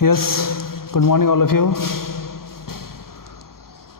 Yes, good morning all of you.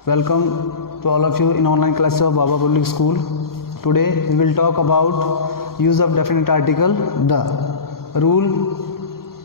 Welcome to all of you in online classes of Baba Public School. Today we will talk about use of definite article the. Rule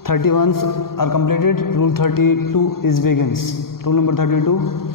31 are completed. Rule 32 is begins. Rule number 32.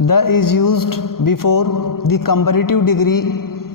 The is used before the comparative degree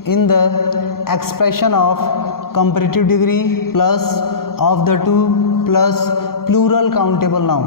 in the expression of comparative degree plus of the two plus plural countable noun.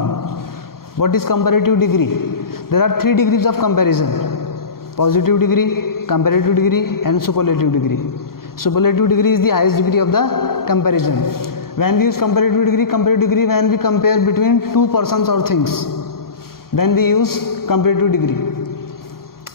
What is comparative degree? There are three degrees of comparison: positive degree, comparative degree and superlative degree. Superlative degree is the highest degree of the comparison. When we use comparative degree when we compare between two persons or things, then we use comparative degree.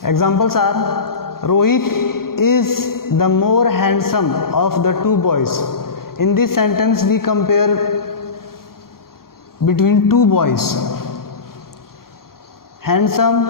Examples are: Rohit is the more handsome of the two boys. In this sentence we compare between two boys. Handsome,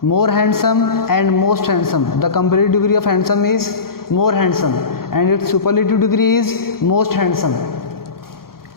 more handsome and most handsome. The comparative degree of handsome is more handsome and its superlative degree is most handsome.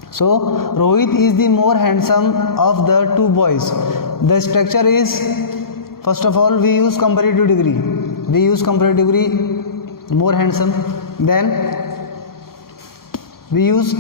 So Rohit is the more handsome of the two boys. The structure is, first of all we use comparative degree. We use comparative degree more handsome. Then we use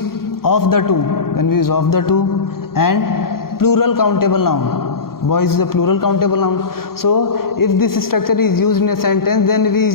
of the two. Then we use of the two and plural countable noun. Boys is a plural countable noun. So if this structure is used in a sentence, then we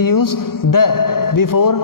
use the before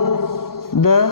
the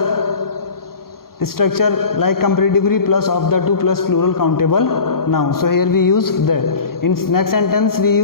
structure, like comparative degree plus of the two plus plural countable noun. So here we use the. In next sentence we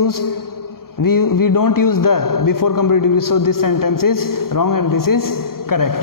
don't use the before comparative degree. So this sentence is wrong and this is correct.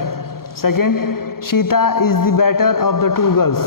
Second, Shita is the better of the two girls.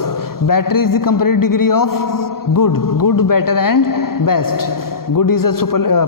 Better is the comparative degree of good, better and best. Good is a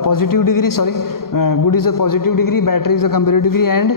positive degree, good is a positive degree, better is a comparative degree and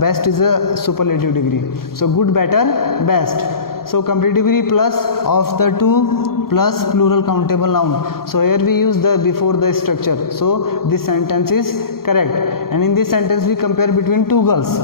best is a superlative degree. So good, better, best. So comparative degree plus of the two plus plural countable noun. So here we use the before the structure. So this sentence is correct. And in this sentence we compare between two girls.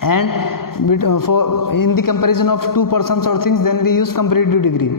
And in the comparison of two persons or things, then we use comparative degree.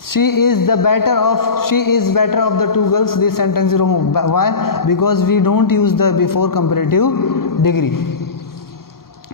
She is better of the two girls. This sentence is wrong. Why? Because we don't use the before comparative degree.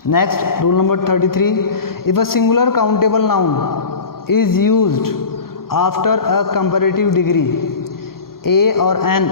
Next, rule number 33. If a singular countable noun is used after a comparative degree, a or an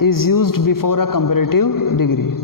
is used before a comparative degree.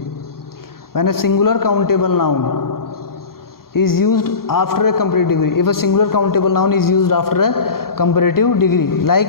When a singular countable noun is used after a comparative degree, if a singular countable noun is used after a comparative degree, like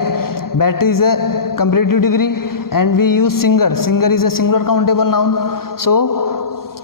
better is a comparative degree and we use singer is a singular countable noun. So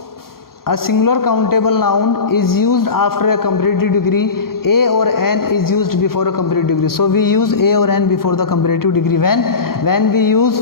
a singular countable noun is used after a comparative degree, a or an is used before a comparative degree. So we use a or an before the comparative degree when we use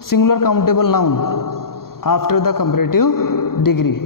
singular countable noun after the comparative degree.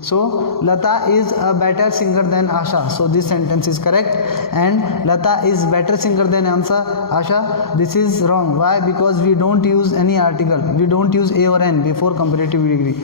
So Lata is a better singer than Asha. So this sentence is correct. And Lata is better singer than Asha. This is wrong. Why? Because we don't use any article. We don't use a or an before comparative degree.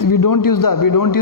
We don't use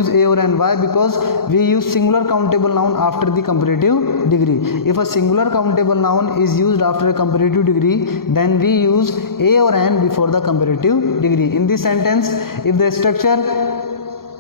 a or an. Why? Because we use singular countable noun after the comparative degree. If a singular countable noun is used after a comparative degree, then we use a or an before the comparative degree. In this sentence, if the structure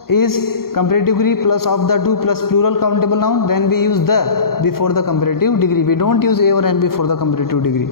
is comparative degree plus of the two plus plural countable noun, then we use the before the comparative degree. We don't use a or an before the comparative degree.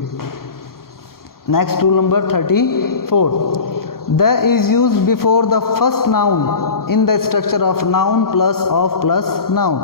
Next, rule number 34. The is used before the first noun in the structure of noun plus of plus noun.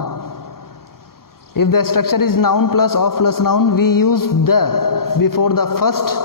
If the structure is noun plus of plus noun, we use the before the first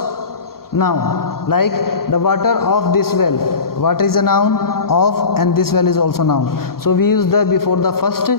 noun. Like the water of this well. Water is a noun, of, and this well is also noun. So we use the before the first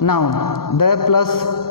noun. The plus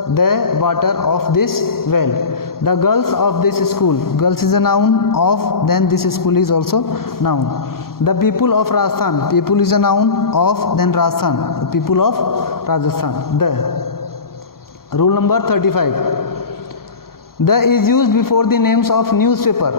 the water of this well. The girls of this school. Girls is a noun, of, then this school is also noun. The people of Rajasthan. People is a noun, of, then Rajasthan. The people of Rajasthan. The. Rule number 35. The is used before the names of newspaper.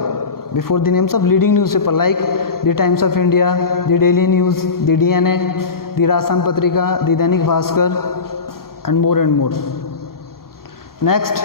Before the names of leading newspaper like the Times of India, the Daily News, the DNA, the Rajasthan Patrika, the Dainik Bhaskar, and more and more. Next,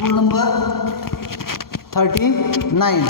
rule number 39.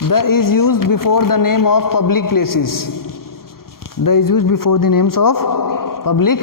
The is used before the name of public places. The is used before the names of public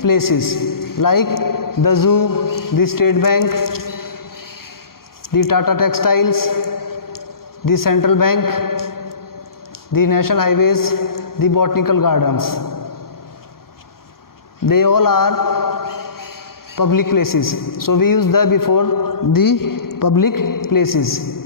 places like the zoo, the State Bank, the Tata Textiles, the Central Bank, the National Highways, the Botanical Gardens. They all are public places. So we use the before the public places.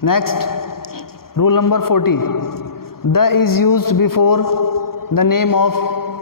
Next, rule number 40. The is used before the name of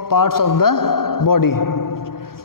parts of the body.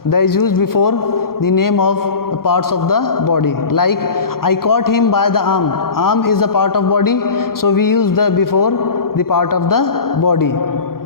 The is used before the name of the parts of the body. Like I caught him by the arm. Arm is a part of body, so we use the before the part of the body.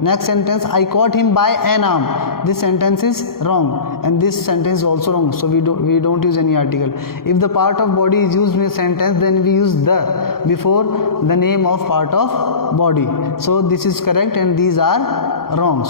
Next sentence, I caught him by an arm. This sentence is wrong, and this sentence is also wrong, so we don't use any article. If the part of body is used in a sentence, then we use the before the name of part of body. So this is correct and these are wrongs.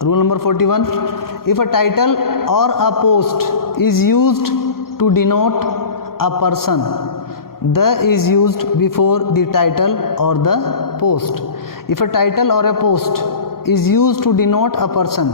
Rule number 41. If a title or a post is used to denote a person, the is used before the title or the post. If a title or a post is used to denote a person,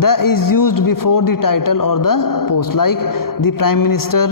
the is used before the title or the post, like the Prime Minister,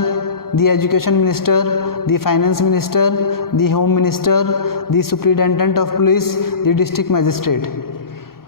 the Education Minister, the Finance Minister, the Home Minister, the Superintendent of Police, the District Magistrate.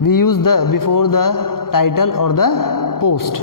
We use the before the title or the post.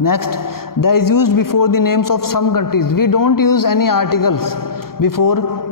Next, the is used before the names of some countries. We don't use any articles before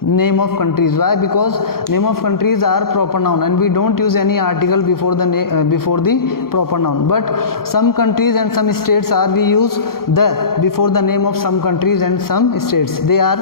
name of countries. Why? Because name of countries are proper noun and we don't use any article before the proper noun. But some countries and some states are, we use the before the name of some countries and some states. They are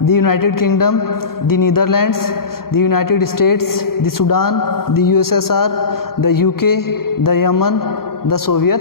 the United Kingdom, the Netherlands, the United States, the Sudan, the USSR, the UK, the Yemen, the Soviet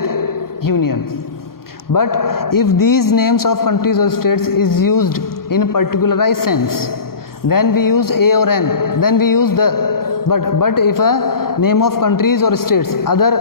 Union. But if these names of countries or states is used in particularized sense, then we use a or n, then we use the. But if a name of countries or states, other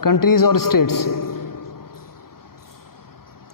countries or states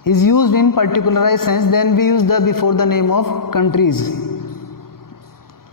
is used in particularized sense, then we use the before the name of countries.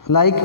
Like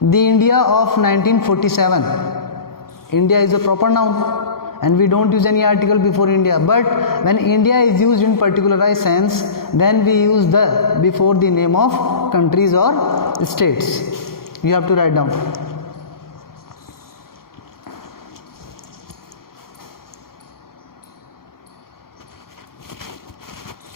the India of 1947. India is a proper noun and we don't use any article before India. But when India is used in particularized sense, then we use the before the name of countries or states. You have to write down.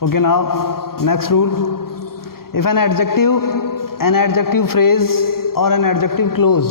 Okay, now next rule. If an adjective phrase or an adjective clause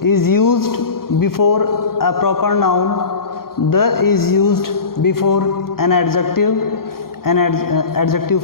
is used before a proper noun, the is used before an adjective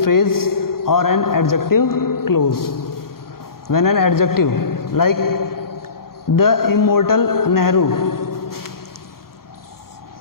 phrase or an adjective clause. When an adjective, like the immortal Nehru,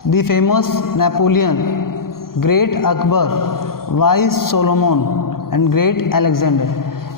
the famous Napoleon, great Akbar, wise Solomon and great Alexander.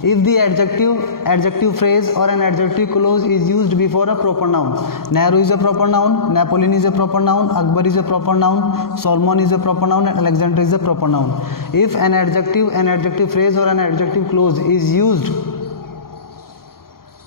if the adjective phrase or an adjective clause is used before a proper noun. Nehru is a proper noun, Napoleon is a proper noun, Akbar is a proper noun, Solomon is a proper noun, and Alexander is a proper noun. If an adjective phrase or an adjective clause is used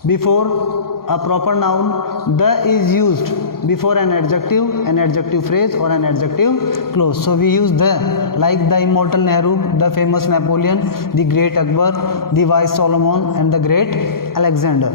before a proper noun, the is used before an adjective phrase or an adjective clause. So we use the, like the immortal Nehru, the famous Napoleon, the great Akbar, the wise Solomon, and the great Alexander.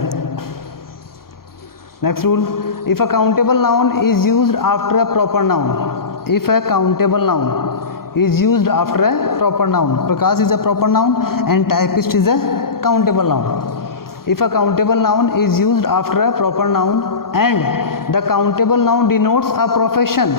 Next rule, if a countable noun is used after a proper noun, if a countable noun is used after a proper noun, Prakash is a proper noun and typist is a countable noun. If a countable noun is used after a proper noun and the countable noun denotes a profession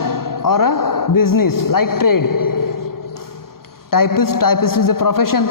or a business like trade, typist is a profession,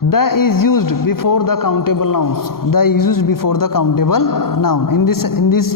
the is used before the countable nouns, the is used before the countable noun. In this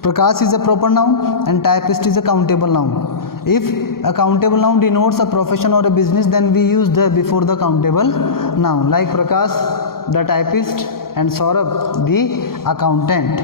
Prakash is a proper noun and typist is a countable noun. If a countable noun denotes a profession or a business, then we use the before the countable noun, like Prakash the typist and Saurabh the accountant.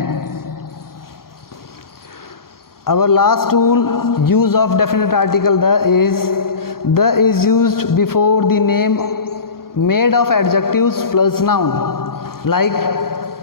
Our last rule, use of definite article the is used before the name made of adjectives plus noun, like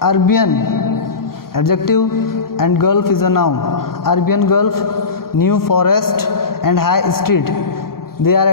Arabian adjective and Gulf is a noun. Arabian Gulf, New Forest, and High Street, they are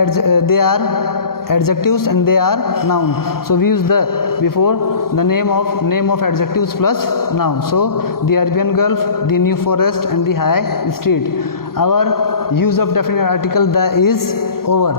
adjectives and they are noun. So we use the before the name of adjectives plus noun. So the Arabian Gulf, the New Forest, and the High Street. Our use of definite article the is over.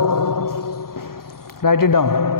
Write it down.